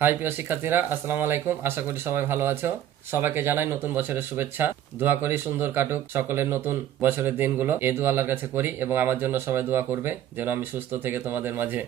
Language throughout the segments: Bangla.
হাই প্রিয় শিক্ষার্থীরা, আসসালামু আলাইকুম। আশা করি সবাই ভালো আছো। সবাইকে জানাই নতুন বছরের শুভেচ্ছা। দোয়া করি সুন্দর কাটুক সকলের নতুন বছরের দিনগুলো। এই দোয়া আল্লাহর কাছে করি এবং আমার জন্য সবাই দোয়া করবে যেন আমি সুস্থ থেকে তোমাদের মাঝে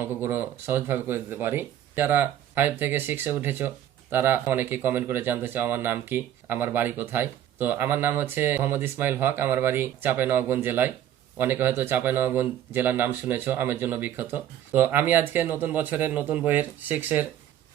অঙ্কগুলো সহজভাবে করে দিতে পারি। যারা 5 থেকে 6-এ উঠেছো তারা অনেকেই কমেন্ট করে জানতে চাও আমার নাম কি, আমার বাড়ি কোথায়। তো আমার নাম হচ্ছে মোহাম্মদ ইসমাইল হক, আমার বাড়ি চাঁপাইনবাবগঞ্জ জেলায়। অনেকে হয়তো চাঁপাইনবাবগঞ্জ জেলার নাম শুনেছো, আমের জন্য বিখ্যাত। তো আমি আজকে নতুন বছরের নতুন বইয়ের 6-এর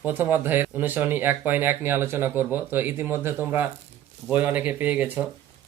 প্রথম অধ্যায়ের অনুসরণী 1.1 নিয়ে আলোচনা করব। তো ইতিমধ্যে তোমরা বই অনেকে পেয়ে গেছো।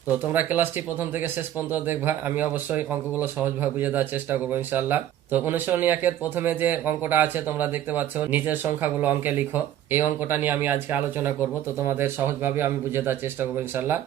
তো তোমরা ক্লাসটি প্রথম থেকে শেষ পর্যন্ত দেখবা। আমি অবশ্যই অঙ্কগুলো সহজভাবে বুঝিয়ে দেওয়ার চেষ্টা করবো ইনশাআল্লাহ। তো অনুসরণী 1-এর প্রথমে যে অঙ্কটা আছে তোমরা দেখতে পাচ্ছ, নিচের সংখ্যাগুলো অঙ্কে লিখো। এই অঙ্কটা নিয়ে আমি আজকে আলোচনা করব। তো তোমাদের সহজভাবে আমি বুঝিয়ে দেওয়ার চেষ্টা করবো ইনশাআল্লাহ।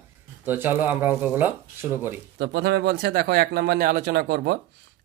তো চলো আমরা অঙ্কগুলো শুরু করি। তো প্রথমে বলছে, দেখো 1 নম্বর নিয়ে আলোচনা করব।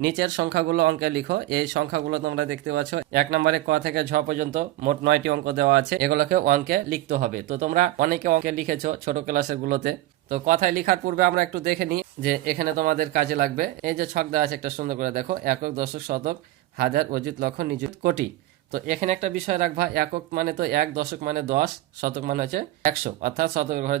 নিচের সংখ্যাগুলো অঙ্কে লিখো। এই সংখ্যাগুলো তোমরা দেখতে পাচ্ছ 1 নম্বরে ক থেকে ঝ পর্যন্ত মোট 9টি অঙ্ক দেওয়া আছে। এগুলোকে অঙ্কে লিখতে হবে। তো তোমরা অনেকে অঙ্কে লিখেছো ছোট ক্লাসের গুলোতে। তো কথায় লেখার পূর্বে আমরা একটু দেখে নিই যে এখানে তোমাদের কাজে লাগবে। এই যে ছক দেওয়া আছে একটা সুন্দর করে দেখো, একক, দশক, শতক, হাজার, অযুত, লক্ষ, নিযুত, কোটি। তো এখানে একটা বিষয় রাখবা, একক মানে তো 1, দশক মানে 10, শতক মানে হচ্ছে 100, অর্থাৎ শতকের ঘরে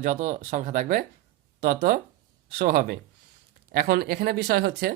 যত সংখ্যা থাকবে তত 100 হবে। এখন এখানে বিষয় হচ্ছে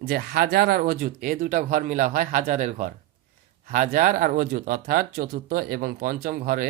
যে হাজার আর অযুত এই দুটা ঘর মিলা হয় হাজারের ঘর। হাজার আর অযুত অর্থাৎ চতুর্থ এবং পঞ্চম ঘরে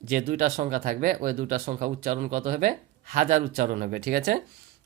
যে দুইটা সংখ্যা থাকবে ওই দুটা সংখ্যা উচ্চারণ কত হবে? হাজার উচ্চারণ হবে, ঠিক আছে।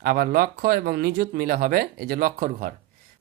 আবার লক্ষ এবং নিযুত মিলে হবে এই যে লক্ষর ঘর।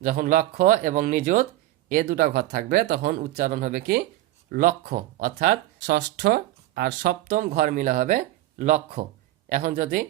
যখন লক্ষ এবং নিযুত এ দুটা ঘর থাকবে তখন উচ্চারণ হবে কি? লক্ষ, অর্থাৎ ষষ্ঠ আর সপ্তম ঘর মিলে হবে লক্ষ। এখন যদি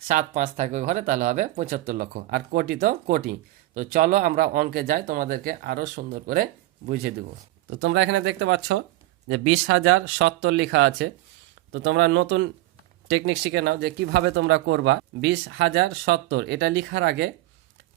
7, 5 থাকে ওই ঘরে তাহলে হবে 75 লক্ষ। আর কোটি তো কোটি। তো চলো আমরা অঙ্কে যাই, তোমাদেরকে আরো সুন্দর করে বুঝিয়ে দেব। তো তোমরা এখানে দেখতে পাচ্ছ যে 20,070 লেখা আছে। তো তোমরা নতুন টেকনিক শিখে নাও যে কিভাবে তোমরা করবা। 20,070 এটা লেখার আগে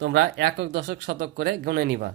তোমরা একক, দশক, শতক করে গুনে নিবা।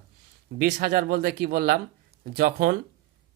20,000 বলতে কি বললাম? যখন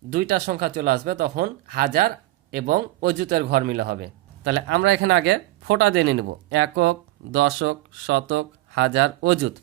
দুইটা সংখ্যা চলে আসবে তখন হাজার এবং অযুতের ঘর মিলে হবে। তাহলে আমরা এখানে আগে ফোঁটা দিয়ে নেব, একক, দশক, শতক, হাজার, অযুত।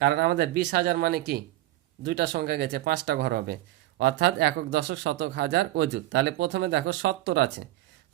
কারণ আমাদের 20,000 মানে কি? দুইটা সংখ্যা গেছে, 5টা ঘর হবে, অর্থাৎ একক, দশক, শতক, হাজার, অযুত। তাহলে প্রথমে দেখো 70 আছে।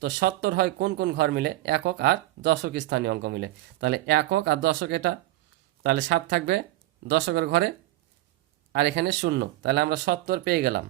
তো 70 হয় কোন কোন ঘর মিলে? একক আর দশক স্থানীয় অঙ্ক মিলে। তাহলে একক আর দশক এটা, তাহলে 7 থাকবে দশকের ঘরে, আর এখানে 0। তাহলে আমরা 70 পেয়ে গেলাম।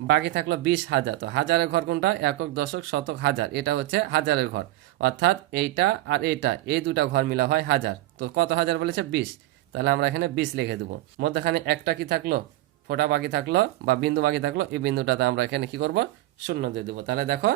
বাকি থাকলো 20,000। তো হাজারের ঘর কোনটা? একক, দশক, শতক, হাজার। এটা হচ্ছে হাজারের ঘর, অর্থাৎ এইটা আর এইটা এই দুটা ঘর মিলা হয় হাজার। তো কত হাজার বলেছে? 20। তাহলে আমরা এখানে 20 লিখে দেবো। মধ্যখানে একটা কি থাকলো? ফোঁটা বাকি থাকলো বা বিন্দু বাকি থাকলো। এই বিন্দুটাতে আমরা এখানে কি করব? 0 দিয়ে দেবো। তাহলে দেখো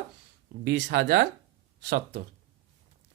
20,070।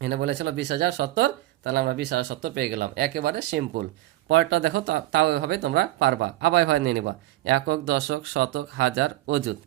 এখানে বলেছিল 20,070, তাহলে আমরা 20,070 পেয়ে গেলাম। একেবারে সিম্পল। পরেরটা দেখো, তাও এভাবে তোমরা পারবা। আবার এভাবে নিয়ে নিবা, একক, দশক, শতক, হাজার, অযুত।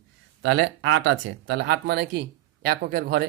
তাহলে 8 আছে। তাহলে 8 মানে কি? এককের ঘরে।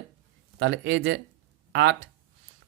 তাহলে এই যে 8,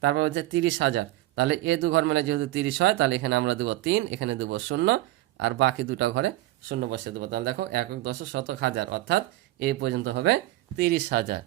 তারপর হচ্ছে 30,000। তাহলে এ দু ঘর মিলে যেহেতু 30 হয়, তাহলে এখানে আমরা দেবো 3, এখানে দেবো 0, আর বাকি দুটা ঘরে 0 বসিয়ে দেবো। তাহলে দেখো একক, দশক, শতক, হাজার, অর্থাৎ এই পর্যন্ত হবে 30,000।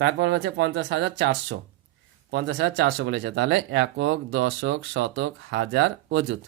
তারপর হচ্ছে 50,400। 50,400 বলেছে। তাহলে একক, দশক, শতক, হাজার, অযুত।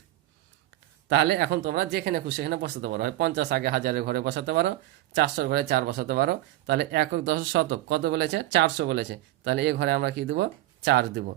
তাহলে এখন তোমরা যেখানে খুশি সেখানে বসাতে পারো। 50 আগে হাজারের ঘরে বসাতে পারো, 400 ঘরে 4 বসাতে পারো। তাহলে একক, দশক, শতক কত বলেছে? 400 বলেছে। তাহলে এই ঘরে আমরা কি দেবো? 4 দেবো,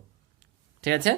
ঠিক আছে।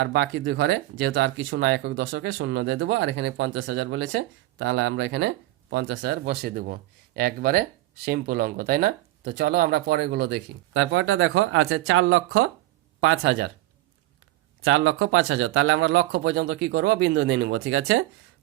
আর বাকি দুই ঘরে যেহেতু আর কিছু না, একক, দশকে 0 দিয়ে দেবো। আর এখানে 50,000 বলেছে, তাহলে আমরা এখানে 50,000 বসিয়ে দেবো। একবারে সিম্পল অঙ্ক, তাই না? তো চলো আমরা পরেরগুলো দেখি। তারপরটা দেখো আছে 4,05,000। 4,05,000। তাহলে আমরা লক্ষ পর্যন্ত কি করব? বিন্দু দিয়ে নিব, ঠিক আছে।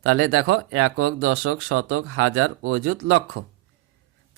তাহলে দেখো একক, দশক, শতক, হাজার, অযুত, লক্ষ।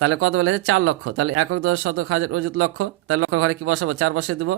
তাহলে কত বলেছে? 4 লক্ষ। তাহলে একক, দশক, শতক, হাজার, অযুত, লক্ষ। তাহলে লক্ষ ঘরে কি বসাবো? 4 বসিয়ে দেবো।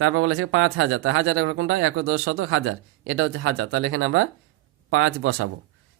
তারপর বলেছে 5,000। তা হাজারের ঘর কোনটা? একক, দশক, শতক, হাজার। এটা হচ্ছে হাজার। তাহলে এখানে আমরা 5 বসাবো।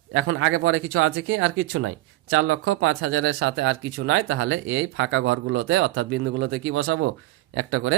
এখন আগে পরে কিছু আছে কি? আর কিছু নাই। 4,05,000-এর সাথে আর কিছু নাই। তাহলে এই ফাঁকা ঘরগুলোতে অর্থাৎ বিন্দুগুলোতে কি বসাবো? একটা করে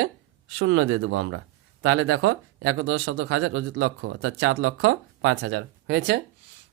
0 দিয়ে দেবো আমরা। তাহলে দেখো একক, দশক, শতক, হাজার, অযুত, লক্ষ, অর্থাৎ 4,05,000 হয়েছে।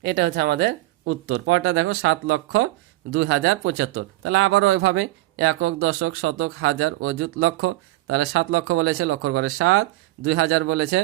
এটা হচ্ছে আমাদের উত্তর। পরটা দেখো 7,02,075। তাহলে আবারও ওইভাবে একক, দশক, শতক, হাজার, অযুত, লক্ষ। তাহলে 7 লক্ষ বলেছে, লক্ষর ঘরে 7, 2,000 বলেছে,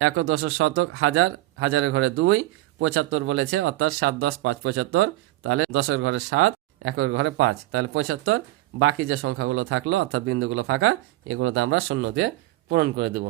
একক, দশক, শতক, হাজার, হাজারের ঘরে 2, 75 বলেছে, অর্থাৎ 7, 10, 5, 75। তাহলে দশের ঘরে 7 এককের ঘরে 5, তাহলে 75। বাকি যে সংখ্যাগুলো থাকলো অর্থাৎ বিন্দুগুলো ফাঁকা, এগুলোতে আমরা শূন্য দিয়ে পূরণ করে দেব।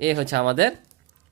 এই হচ্ছে আমাদের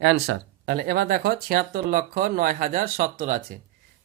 অ্যান্সার। তাহলে এবার দেখো 76,09,070 আছে।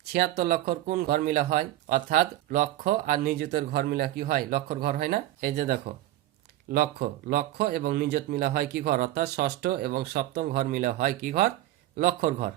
76 লক্ষর কোন ঘর মিলা হয়? অর্থাৎ লক্ষ আর নিযুতের ঘর মিলা কি হয়? লক্ষর ঘর হয় না? এই যে দেখো, লক্ষ লক্ষ এবং নিযুত মিলা হয় কি ঘর? অর্থাৎ ষষ্ঠ এবং সপ্তম ঘর মিলা হয় কি ঘর? লক্ষর ঘর।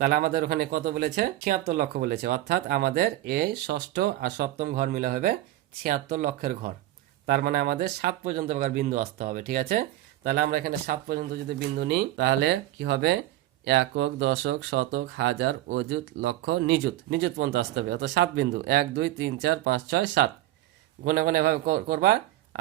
তাহলে আমাদের ওখানে কত বলেছে? 76 লক্ষ বলেছে, অর্থাৎ আমাদের এই ষষ্ঠ আর সপ্তম ঘর মিলা হবে 76 লক্ষের ঘর। তার মানে আমাদের 7 পর্যন্ত এবার বিন্দু আসতে হবে, ঠিক আছে? তাহলে আমরা এখানে 7 পর্যন্ত যদি বিন্দু নিই তাহলে কি হবে? একক, দশক, শতক, হাজার, অযুত, লক্ষ, নিযুত। নিযুত পর্যন্ত আসতে হবে, অর্থাৎ 7 বিন্দু, 1 2 3 4 5 6 7। গুনে গুনে এভাবে করবা,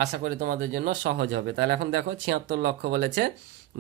আশা করি তোমাদের জন্য সহজ হবে। তাহলে এখন দেখো 76 লক্ষ বলেছে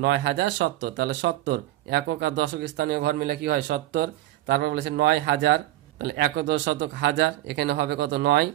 9,070, তাহলে 70 একক আর দশক স্থানীয় ঘর মিলে কি হয়? 70। তারপর বলেছে 9,000, তাহলে একক, দশ, শতক, হাজার, এখানে হবে কত? 9।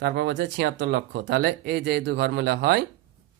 তারপর বলছে 76 লক্ষ, তাহলে এই যে এই দুই ঘর মিলে হয়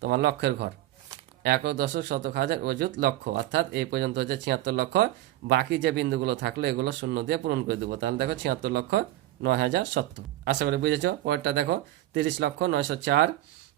তোমার লক্ষের ঘর। একক, দশক, শতক, হাজার, অযুত, লক্ষ, অর্থাৎ এই পর্যন্ত হচ্ছে 76 লক্ষ। বাকি যে বিন্দুগুলো থাকলো এগুলো শূন্য দিয়ে পূরণ করে দেবো। তাহলে দেখো 76,09,070। আশা করি বুঝেছো। পরেরটা দেখো 30,09,004,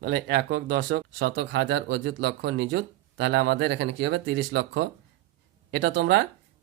তাহলে একক, দশক, শতক, হাজার, অযুত, লক্ষ, নিযুত। তাহলে আমাদের এখানে কি হবে? 30 লক্ষ। এটা তোমরা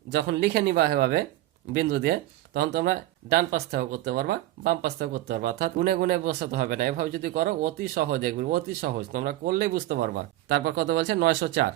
যখন লিখে নিবা এভাবে বিন্দু দিয়ে, তখন তোমরা ডান পাশ থেকেও করতে পারবা, বাম পাশ থেকেও করতে পারবা, অর্থাৎ গুনে গুনে বসাতে হবে না। এভাবে যদি করো অতি সহজ, দেখবে অতি সহজ, তোমরা করলেই বুঝতে পারবা। তারপর কত বলছে? 904,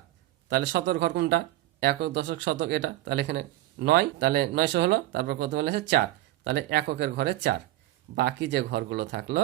তাহলে শতর ঘর কোনটা? একক, দশক, শতক এটা, তাহলে এখানে 9, তাহলে 900 হলো। তারপর কত বলেছে? 4, তাহলে এককের ঘরে 4। বাকি যে ঘরগুলো থাকলো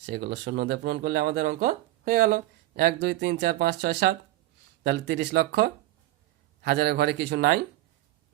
সেগুলো শূন্য দিয়ে পূরণ করলে আমাদের অঙ্ক হয়ে গেল। 1 2 3 4 5 6 7, তাহলে 30 লক্ষ। হাজারের ঘরে কিছু নাই,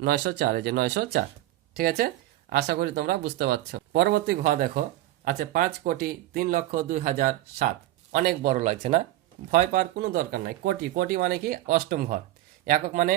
904, এই যে 904, ঠিক আছে? আশা করি তোমরা বুঝতে পারছো। পরবর্তী ঘর দেখো আছে 5,03,02,007। অনেক বড় লাগছে না? ভয় পাওয়ার কোনো দরকার নাই। কোটি, কোটি মানে কি? অষ্টম ঘর। একক মানে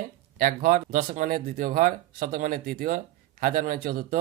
এক ঘর, দশক মানে দ্বিতীয় ঘর, শতক মানে তৃতীয়, হাজার মানে চতুর্থ,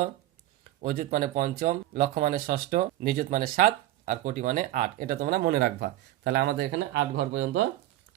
অযুত মানে পঞ্চম, লক্ষ মানে ষষ্ঠ, নিযুত মানে 7, আর কোটি মানে 8। এটা তোমরা মনে রাখবা। তাহলে আমাদের এখানে 8 ঘর পর্যন্ত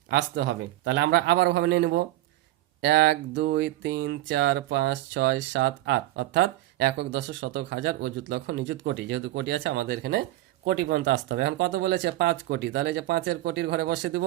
আসতে হবে। তাহলে আমরা আবার ওভাবে নিয়ে নেব, 1 2 3 4 5 6 7 8, অর্থাৎ একক, দশক, শতক, হাজার, অযুত, লক্ষ, নিযুত, কোটি। যেহেতু কোটি আছে আমাদের এখানে কোটি পর্যন্ত আসতে হবে। এখন কত বলেছে? 5 কোটি, তাহলে যে 5-এর কোটির ঘরে বসে দিব।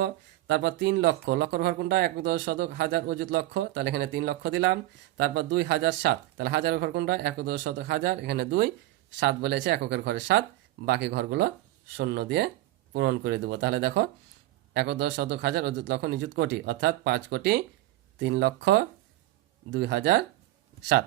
তারপর 3 লক্ষ, লক্ষর ঘর কোনটা? একক, দশক, শতক, হাজার, অযুত, লক্ষ, তাহলে এখানে 3 লক্ষ দিলাম। তারপর 2007, তাহলে হাজারের ঘর কোনটা? একক, দশক, শতক, হাজার, এখানে 2, 7 বলেছে এককের ঘরে 7। বাকি ঘরগুলো শূন্য দিয়ে পূরণ করে দেবো। তাহলে দেখো একক, দশক, শতক, হাজার, অযুত, লক্ষ, নিযুত, কোটি, অর্থাৎ 5 কোটি 3,02,007।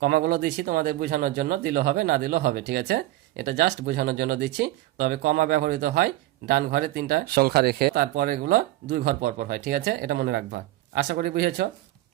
কমাগুলো দিচ্ছি তোমাদের বোঝানোর জন্য, দিলেও হবে না দিলেও হবে, ঠিক আছে? এটা জাস্ট বোঝানোর জন্য দিচ্ছি। তবে কমা ব্যবহৃত হয় ডান ঘরে 3টা সংখ্যা রেখে, তারপরে এগুলো 2 ঘর পরপর হয়, ঠিক আছে? এটা মনে রাখবা। আশা করি বুঝেছ।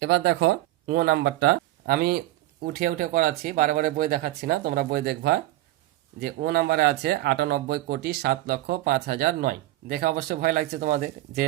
এবার দেখো ও নাম্বারটা আমি উঠিয়ে উঠে করাচ্ছি, বারে বারে বই দেখাচ্ছি না, তোমরা বই দেখবা। যে ও নাম্বারে আছে 98,07,05,009। দেখে অবশ্যই ভয় লাগছে তোমাদের যে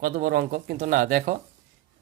কত বড় অঙ্ক, কিন্তু না, দেখো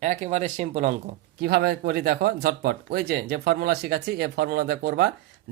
একেবারে সিম্পল অঙ্ক। কিভাবে করি দেখো ঝটপট। ওই যে ফর্মুলা শেখাচ্ছি এই ফর্মুলাতে করবা,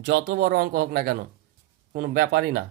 যত বড় অঙ্ক হোক না কেন, কোনো ব্যাপারই না।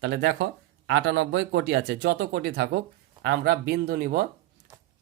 তাহলে দেখো 98 কোটি আছে, যত কোটি থাকুক আমরা বিন্দু নিব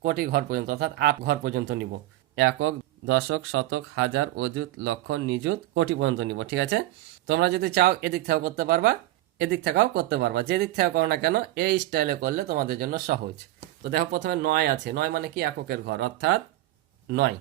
কোটি ঘর পর্যন্ত, অর্থাৎ 8 ঘর পর্যন্ত নিব। একক, দশক, শতক, হাজার, অযুত, লক্ষ, নিযুত, কোটি পর্যন্ত নিব, ঠিক আছে? তোমরা যদি চাও এদিক থেকেও করতে পারবা, এদিক থেকেও করতে পারবা, যেদিক থেকে করো না কেন এই স্টাইলে করলে তোমাদের জন্য সহজ। তো দেখো প্রথমে 9 আছে, 9 মানে কি? এককের ঘর, অর্থাৎ 9।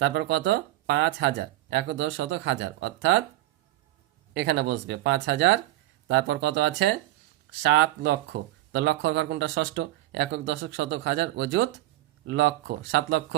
তারপর কত? 5,000, একক, দশ, শতক, হাজার, অর্থাৎ এখানে বসবে 5,000। তারপর কত আছে? 7 লক্ষ, তো লক্ষর ঘর কোনটা? ষষ্ঠ। একক, দশক, শতক, হাজার, অযুত, লক্ষ, 7 লক্ষ।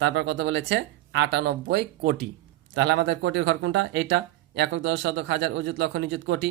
তারপর কত বলেছে? 98 কোটি। তাহলে আমাদের কোটির ঘর কোনটা? এইটা, একক, দশ, শতক, হাজার, অযুত, লক্ষ, নিযুত, কোটি।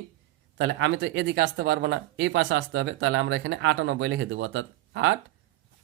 তাহলে আমি তো এদিকে আসতে পারবো না, এই পাশে আসতে হবে। তাহলে আমরা এখানে 98 লিখে দেবো, অর্থাৎ 8,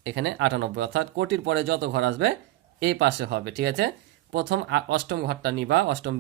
এখানে 98, অর্থাৎ কোটির পরে যত ঘর আসবে এই পাশে হবে, ঠিক আছে? প্রথম অষ্টম ঘরটা নিবা, অষ্টম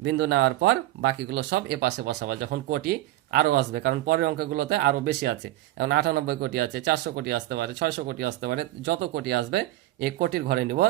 বিন্দু নেওয়ার পর বাকিগুলো সব এ পাশে বসাবা। যখন কোটি আরও আসবে, কারণ পরের অঙ্কগুলোতে আরও বেশি আছে। এখন 98 কোটি আছে, 400 কোটি আসতে পারে, 600 কোটি আসতে পারে, যত কোটি আসবে এই কোটির ঘরে নিব।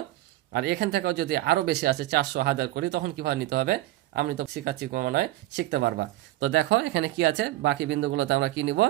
আর এখান থেকেও যদি আরও বেশি আসে, 400, 1000 কোটি, তখন কীভাবে নিতে হবে আমি তো শেখাচ্ছি, মনে হয় শিখতে পারবা। তো দেখো এখানে কি আছে, বাকি বিন্দুগুলোতে আমরা কি নিব?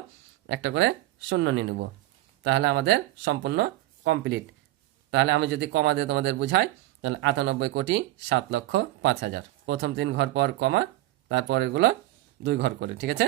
একটা করে শূন্য নিয়ে নেব, তাহলে আমাদের সম্পূর্ণ কমপ্লিট। তাহলে আমি যদি কমা দিয়ে তোমাদের বুঝাই, তাহলে 98,07,05,000, প্রথম 3 ঘর পর কমা, তারপর এগুলো 2 ঘর করে, ঠিক আছে?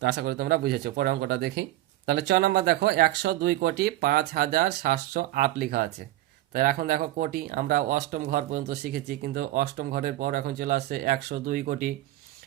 তো আশা করি তোমরা বুঝেছো। পরের অঙ্কটা দেখি। তাহলে 6 নম্বর দেখো 102,05,708 লেখা আছে। তাহলে এখন দেখো কোটি আমরা অষ্টম ঘর পর্যন্ত শিখেছি, কিন্তু অষ্টম ঘরের পর এখন চলে আসছে 102 কোটি।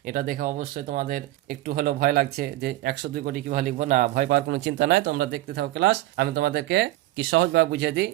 এটা দেখে অবশ্যই তোমাদের একটু হলেও ভয় লাগছে যে 102 কোটি কীভাবে লিখবো। না, ভয় পাওয়ার কোনো চিন্তা নাই, তোমরা দেখতে থাকো ক্লাস। আমি তোমাদেরকে কি সহজভাবে বুঝিয়ে দিই।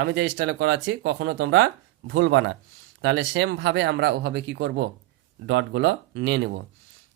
আমি যে স্টাইলে করাচ্ছি কখনো তোমরা ভুলবা না। তাহলে সেমভাবে আমরা ওভাবে কি করব, ডটগুলো নিয়ে নেব।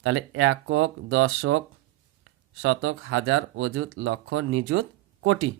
তাহলে একক, দশক, শতক, হাজার, অযুত, লক্ষ, নিযুত, কোটি,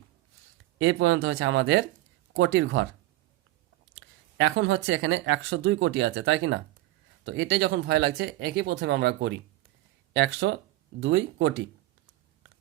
এই পর্যন্ত হচ্ছে আমাদের কোটির ঘর। এখন হচ্ছে এখানে 102 কোটি আছে, তাই কি না? তো এটাই যখন ভয় লাগছে, একই প্রথমে আমরা করি 102 কোটি।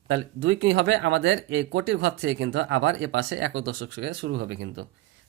তাহলে 2 কী হবে আমাদের এই কোটির ঘর থেকে কিন্তু আবার এ পাশে একক দশক থেকে শুরু হবে। কিন্তু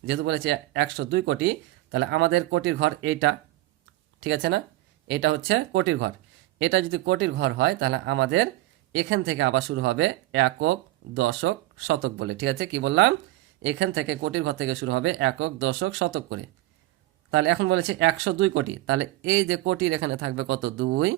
যেহেতু বলেছে 102 কোটি, তাহলে আমাদের কোটির ঘর এইটা, ঠিক আছে না? এটা হচ্ছে কোটির ঘর। এটা যদি কোটির ঘর হয় তাহলে আমাদের এখান থেকে আবার শুরু হবে একক, দশক, শতক বলে, ঠিক আছে? কি বললাম? এখান থেকে কোটির ঘর থেকে শুরু হবে একক, দশক, শতক করে। তাহলে এখন বলেছে 102 কোটি, তাহলে এই যে কোটির এখানে থাকবে কত, 2,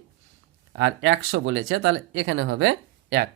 আর 100 বলেছে, তাহলে এখানে হবে 1,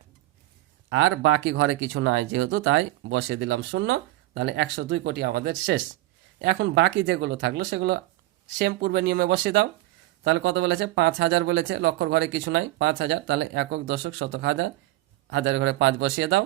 আর বাকি ঘরে কিছু নাই যেহেতু, তাই বসিয়ে দিলাম 0। তাহলে 102 কোটি আমাদের শেষ। এখন বাকি যেগুলো থাকলো সেগুলো সেম পূর্বে নিয়মে বসিয়ে দাও। তাহলে কত বলেছে, 5,000 বলেছে, লক্ষর ঘরে কিছু নাই, 5,000। তাহলে একক, দশক, শতক, হাজার, হাজারের ঘরে 5 বসিয়ে দাও।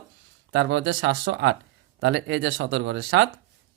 তারপর হচ্ছে 708, তাহলে এই যে শতর ঘরে 7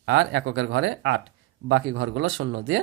আর এককের ঘরে 8, বাকি ঘরগুলো 0 দিয়ে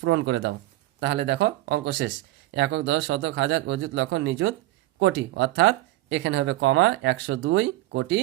পূরণ করে দাও। তাহলে দেখো অঙ্ক শেষ। একক, দশ, শতক, হাজার, অযুত, লক্ষ, নিযুত, কোটি, অর্থাৎ এখানে হবে কমা 102 কোটি,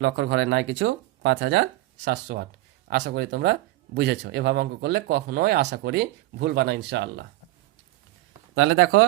লক্ষর ঘরে নাই কিছু, 5,708। আশা করি তোমরা বুঝেছো। এভাবে অঙ্ক করলে কখনোই আশা করি ভুলবা না ইনশাআল্লাহ। তাহলে দেখো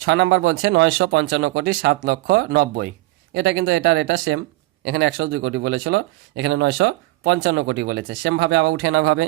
6 নম্বর বলছে 955 কোটি 7,90,000। এটা কিন্তু এটা সেম। এখানে 102 কোটি বলেছিল, এখানে 955 কোটি বলেছে। সেমভাবে আবার উঠে না ভাবে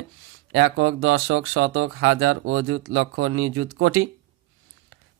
একক, দশক, শতক, হাজার, অযুত, লক্ষ, নিযুত, কোটি।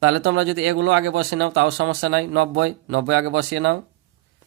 তাহলে তোমরা যদি এগুলো আগে বসিয়ে নাও তাও সমস্যা নাই। 90 আগে বসিয়ে নাও,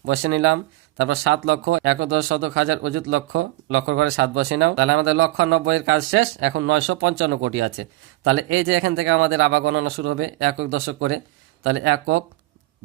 বসিয়ে নিলাম। তারপর 7 লক্ষ, একক, দশ, শতক, হাজার, অযুত, লক্ষ, লক্ষর ঘরে 7 বসিয়ে নাও। তাহলে আমাদের লক্ষ 90 কাজ শেষ। এখন 955 কোটি আছে। তাহলে এই যে এখান থেকে আমাদের আবার গণনা শুরু হবে একক, দশক করে। তাহলে একক,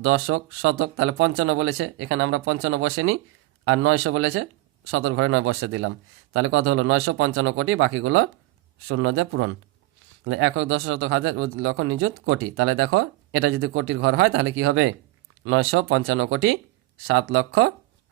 দশক, শতক, তাহলে 55 বলেছে, এখানে আমরা 55 বসে নিই। আর 900 বলেছে, শতর ঘরে 9 বসে দিলাম। তাহলে কত হলো, 955 কোটি, বাকিগুলো 0 দিয়ে পূরণ। তাহলে একক, দশ, শতক, হাজার, লক্ষ, নিযুত, কোটি। তাহলে দেখো এটা যদি কোটির ঘর হয় তাহলে কি হবে, 955 কোটি 7 লক্ষ,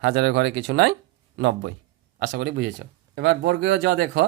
হাজারের ঘরে কিছু নাই, 90। আশা করি বুঝেছো। এবার বর্গীয় জ দেখো,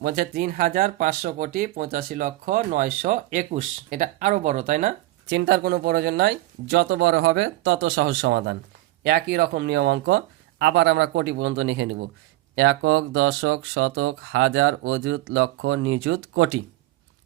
বলছে 3,500 কোটি 85,921। এটা আরও বড়, তাই না? চিন্তার কোনো প্রয়োজন নাই, যত বড় হবে তত সহজ সমাধান। একই রকম নিয়ম অঙ্ক, আবার আমরা কোটি পর্যন্ত লিখে নেব। একক, দশক, শতক, হাজার, অযুত, লক্ষ, নিযুত, কোটি,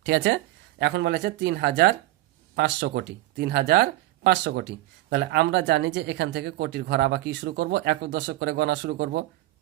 ঠিক আছে? এখন বলেছে 3,500 কোটি, 3,500 কোটি। তাহলে আমরা জানি যে এখান থেকে কোটির ঘর আবার কি শুরু করব, একক, দশক করে গণা শুরু করব,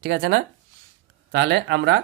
ঠিক আছে না? তাহলে আমরা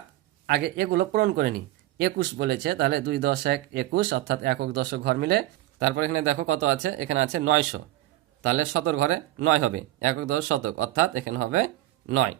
আগে এগুলো পূরণ করে নিই। 21 বলেছে, তাহলে 2 10 1 21, অর্থাৎ একক, দশক ঘর মিলে। তারপর এখানে দেখো কত আছে, এখানে আছে 900, তাহলে শতর ঘরে 9 হবে, একক, দশ, শতক, অর্থাৎ এখানে হবে 9।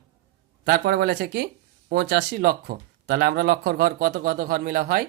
তারপরে বলেছে কি 85 লক্ষ। তাহলে আমরা লক্ষর ঘর কত কত ঘর মিলা হয়,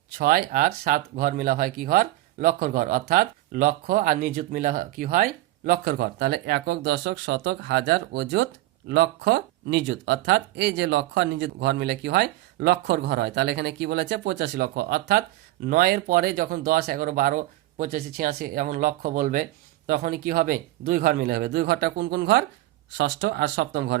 6 আর 7 ঘর মিলা হয় কি ঘর, লক্ষর ঘর, অর্থাৎ লক্ষ আর নিযুত মিলা কি হয়, লক্ষর ঘর। তাহলে একক, দশক, শতক, হাজার, অযুত, লক্ষ, নিযুত, অর্থাৎ এই যে লক্ষ আর নিযুত ঘর মিলে কি হয়, লক্ষর ঘর হয়। তাহলে এখানে কি বলেছে 85 লক্ষ, অর্থাৎ 9-এর পরে যখন 10, 11, 12, 85, 86 এমন লক্ষ বলবে তখনই কি হবে, 2 ঘর মিলে হবে। 2 ঘরটা কোন কোন ঘর, ষষ্ঠ আর সপ্তম ঘর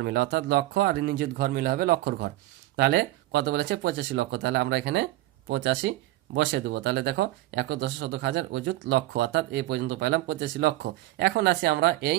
মিলে, অর্থাৎ লক্ষ আর নিযুত ঘর মিলে হবে লক্ষর ঘর। তাহলে কত বলেছে 85 লক্ষ, তাহলে আমরা এখানে 85 বসে দেবো। তাহলে দেখো একক, দশ, শতক, হাজার, অযুত, লক্ষ, অর্থাৎ এই পর্যন্ত পাইলাম 85 লক্ষ। এখন আসি আমরা এই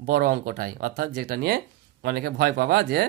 বড় অঙ্কটাই, অর্থাৎ যেটা নিয়ে অনেকে ভয় পাবা যে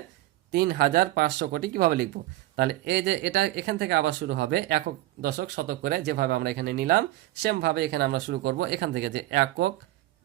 3,500 কোটি কিভাবে লিখবো। তাহলে এই যে এটা এখান থেকে আবার শুরু হবে একক, দশক, শতক করে, যেভাবে আমরা এখানে নিলাম সেমভাবে এখানে আমরা শুরু করব এখান থেকে, যে একক,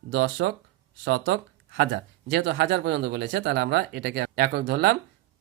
দশক, শতক, হাজার। যেহেতু হাজার পর্যন্ত বলেছে তাহলে আমরা এটাকে একক ধরলাম,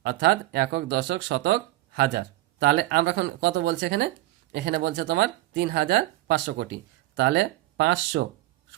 অর্থাৎ একক, দশক, শতক, হাজার। তাহলে আমরা এখন কত বলছে এখানে, এখানে বলছে তোমার 3,500 কোটি। তাহলে 500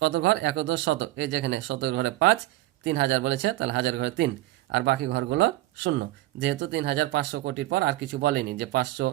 কত ঘর, একক, দশ, শতক, এই যেখানে শতক ঘরে 5, 3,000 বলেছে, তাহলে হাজার ঘরে 3, আর বাকি ঘরগুলো 0। যেহেতু 3,500 কোটির পর আর কিছু বলেনি যে 500,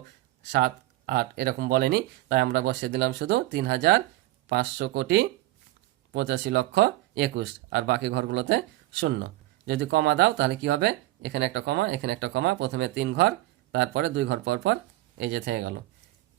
7, 8 এরকম বলেনি, তাই আমরা বসিয়ে দিলাম শুধু 3,500,85,21,, আর বাকি ঘরগুলোতে 0। যদি কমা দাও তাহলে কি হবে, এখানে একটা কমা, এখানে একটা কমা, প্রথমে 3 ঘর, তারপরে 2 ঘর পর পর এই যে থেকে গেল,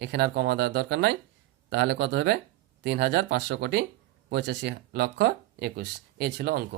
এখানে আর কমা দেওয়ার দরকার নাই। তাহলে কত হবে, 3,500,85,21,। এই ছিল অঙ্ক।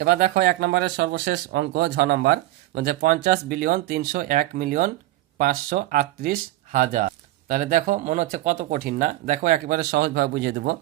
এবার দেখো 1 নম্বরের সর্বশেষ অঙ্ক, 6 নম্বর, বলছে 50,301,538,000। তাহলে দেখো মনে হচ্ছে কত কঠিন না, দেখো একেবারে সহজভাবে বুঝিয়ে দেবো।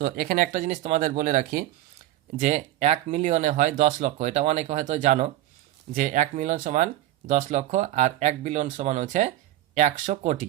তো এখানে একটা জিনিস তোমাদের বলে রাখি, যে 1 মিলিয়নে হয় 10 লক্ষ, এটা অনেকে হয়তো জানো, যে 1 মিলিয়ন সমান 10 লক্ষ, আর 1 বিলিয়ন সমান হচ্ছে 100 কোটি।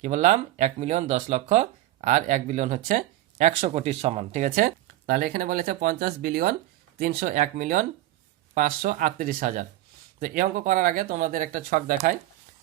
কি বললাম, 1 মিলিয়ন 10 লক্ষ, আর 1 বিলিয়ন হচ্ছে 100 কোটির সমান, ঠিক আছে। তাহলে এখানে বলেছে 50,301,538,000। তো এই অঙ্ক করার আগে তোমাদের একটা ছক দেখাই,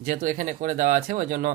যেহেতু এখানে করে দেওয়া আছে ওই জন্য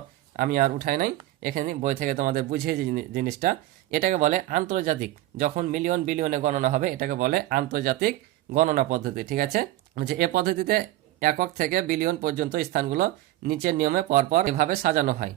আমি আর উঠাই নাই, এখানে বই থেকে তোমাদের বুঝিয়ে যে জিনিসটা, এটাকে বলে আন্তর্জাতিক, যখন মিলিয়ন বিলিয়নে গণনা হবে এটাকে বলে আন্তর্জাতিক গণনা পদ্ধতি, ঠিক আছে। যে এ পদ্ধতিতে একক থেকে বিলিয়ন পর্যন্ত স্থানগুলো নিচের নিয়মে পরপর এভাবে সাজানো হয়।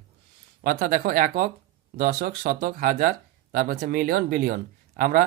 অর্থাৎ দেখো, একক, দশক, শতক, হাজার, তারপর হচ্ছে মিলিয়ন, বিলিয়ন। আমরা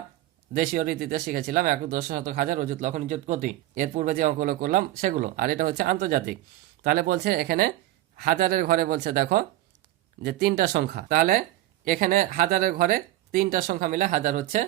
দেশীয় রীতিতে শিখেছিলাম একক, দশক, শতক, হাজার, অযুত, লক্ষ, নিযুত, কোটি, এর পূর্বে যে অঙ্কগুলো করলাম সেগুলো, আর এটা হচ্ছে আন্তর্জাতিক। তাহলে বলছে এখানে হাজারের ঘরে বলছে দেখো যে 3টা সংখ্যা, তাহলে এখানে হাজারের ঘরে 3টা সংখ্যা মিলে হাজার হচ্ছে,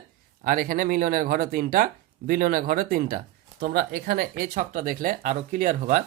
আর এখানে মিলিয়নের ঘরে 3টা, বিলিয়নের ঘরে 3টা। তোমরা এখানে এই ছকটা দেখলে আরো ক্লিয়ার হবা।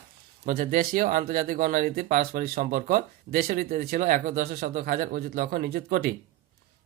বলছে দেশীয় আন্তর্জাতিক গণনা রীতির পারস্পরিক সম্পর্ক। দেশীয় রীতিতে ছিল একক, দশক, শতক, হাজার, অযুত, লক্ষ, নিযুত, কোটি,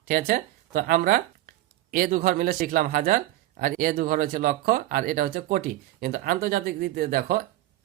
ঠিক আছে। তো আমরা এ 2 ঘর মিলে শিখলাম হাজার, আর এ 2 ঘর হচ্ছে লক্ষ, আর এটা হচ্ছে কোটি। কিন্তু আন্তর্জাতিক রীতিতে দেখো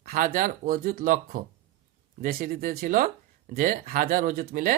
হাজার, অযুত, লক্ষ। দেশীয় রীতিতে ছিল যে হাজার, অযুত মিলে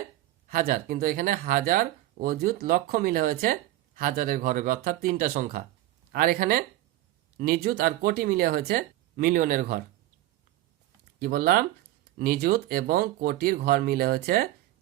হাজার, কিন্তু এখানে হাজার, অযুত, লক্ষ মিলে হয়েছে হাজারের ঘর, অর্থাৎ 3টা সংখ্যা। আর এখানে নিযুত আর কোটি মিলে হয়েছে মিলিয়নের ঘর। কি বললাম, নিযুত এবং কোটির ঘর মিলে হচ্ছে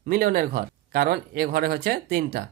মিলিয়নের ঘর, কারণ এ ঘরে হচ্ছে 3টা,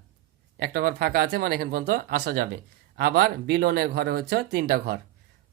একটা ঘর ফাঁকা আছে, মানে এখান পর্যন্ত আসা যাবে। আবার বিলিয়নের ঘরে হচ্ছে 3টা ঘর।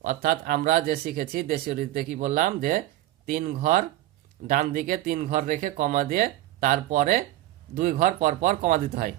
অর্থাৎ আমরা যে শিখেছি দেশীয় রীতিতে কি বললাম, যে 3 ঘর, ডান দিকে 3 ঘর রেখে কমা দিয়ে তারপরে 2 ঘর পরপর কমা দিতে হয়,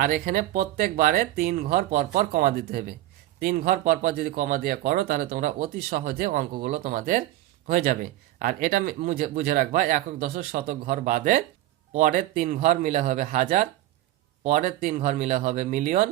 আর এখানে প্রত্যেকবারে 3 ঘর পরপর কমা দিতে হবে। 3 ঘর পরপর যদি কমা দিয়ে করো তাহলে তোমরা অতি সহজে অঙ্কগুলো তোমাদের হয়ে যাবে। আর এটা বুঝে রাখবা, একক, দশক, শতক ঘর বাদে পরের 3 ঘর মিলে হবে হাজার, পরের 3 ঘর মিলে হবে মিলিয়ন,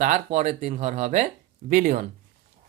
তারপরের 3 ঘর হবে বিলিয়ন।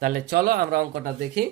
তাহলে চলো আমরা অঙ্কটা দেখি।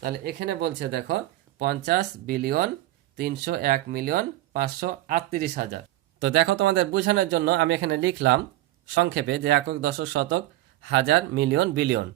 তাহলে এখানে বলছে দেখো 50,301,538,000। তো দেখো তোমাদের বোঝানোর জন্য আমি এখানে লিখলাম সংক্ষেপে যে একক, দশক, শতক, হাজার, মিলিয়ন, বিলিয়ন।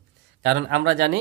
কারণ আমরা জানি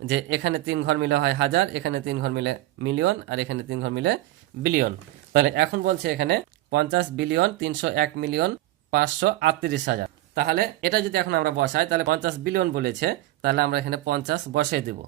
যে এখানে 3 ঘর মিলে হয় হাজার, এখানে 3 ঘর মিলে মিলিয়ন, আর এখানে 3 ঘর মিলে বিলিয়ন। তাহলে এখন বলছে এখানে 50,301,538,000। তাহলে এটা যদি এখন আমরা বসাই, তাহলে 50 বিলিয়ন বলেছে, তাহলে আমরা এখানে 50 বসাই দেব।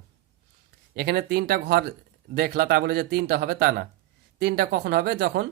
এখানে 3টা ঘর দেখলা, তা বলে যে 3টা হবে তা না। 3টা কখন হবে, যখন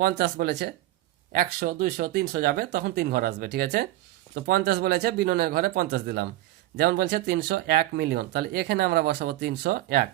50 বলেছে, 100, 200, 300 যাবে তখন 3 ঘর আসবে, ঠিক আছে। তো 50 বলেছে, বিলিয়নের ঘরে 50 দিলাম। যেমন বলছে 301 মিলিয়ন, তাহলে এখানে আমরা বসাবো 301,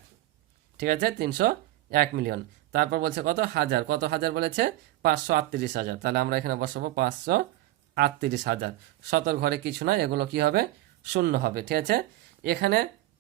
ঠিক আছে, 301 মিলিয়ন। তারপর বলছে কত হাজার, কত হাজার বলেছে 538,000, তাহলে আমরা এখানে বসাবো 538,000। শতর ঘরে কিছু না, এগুলো কি হবে, শূন্য হবে, ঠিক আছে। এখানে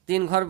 3 ঘর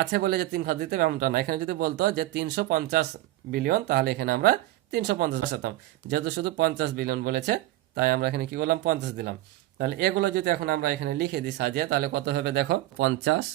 আছে বলে যে 3 ঘর দিতে হবে এমনটা না। এখানে যদি বলতো যে 350 বিলিয়ন, তাহলে এখানে আমরা 350 বসাতাম। যেহেতু শুধু 50 বিলিয়ন বলেছে, তাই আমরা এখানে কি করলাম, 50 দিলাম। তাহলে এগুলো যদি এখন আমরা এখানে লিখে দিই সাজিয়ে, তাহলে কত হবে দেখো, 50,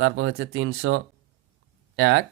তারপর হচ্ছে 301,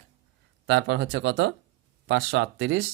তারপর হচ্ছে কত 538,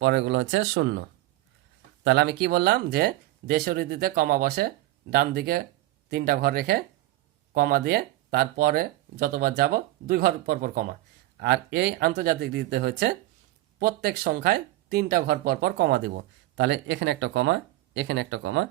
পরেরগুলো হচ্ছে শূন্য। তাহলে আমি কি বললাম, যে দেশীয় রীতিতে কমা বসে, ডান দিকে 3টা ঘর রেখে কমা দিয়ে তারপরে যতবার যাব 2 ঘর পরপর কমা। আর এই আন্তর্জাতিক রীতিতে হচ্ছে প্রত্যেক সংখ্যায় 3টা ঘর পরপর কমা দিব। তাহলে এখানে একটা কমা, এখানে একটা কমা,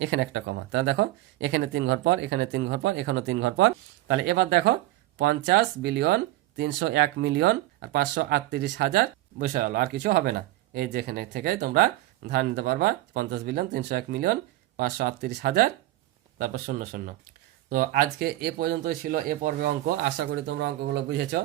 এখানে একটা কমা। তাহলে দেখো এখানে 3 ঘর পর, এখানে 3 ঘর পর, এখানেও 3 ঘর পর। তাহলে এবার দেখো 50,301,000,000 আর 538,000 বসে গেল, আর কিছু হবে না। এই যেখানে থেকে তোমরা ধার নিতে পারবা 50,301,000,000 538,000, তারপর 00। তো আজকে এ পর্যন্তই ছিল এ পর্বে অঙ্ক। আশা করি তোমরা অঙ্কগুলো বুঝেছো।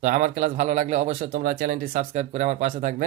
তো আমার ক্লাস ভালো লাগলে অবশ্যই তোমরা চ্যানেলটি সাবস্ক্রাইব করে আমার পাশে থাকবে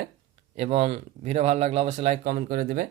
এবং ভিডিও ভালো লাগলে অবশ্যই লাইক কমেন্ট করে দিবে।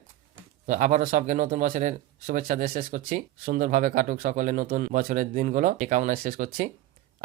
তো আবারও সবকে নতুন বছরের শুভেচ্ছা দিয়ে শেষ করছি। সুন্দরভাবে কাটুক সকলের নতুন বছরের দিনগুলো, এই কামনায় শেষ করছি।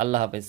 আল্লাহ হাফেজ।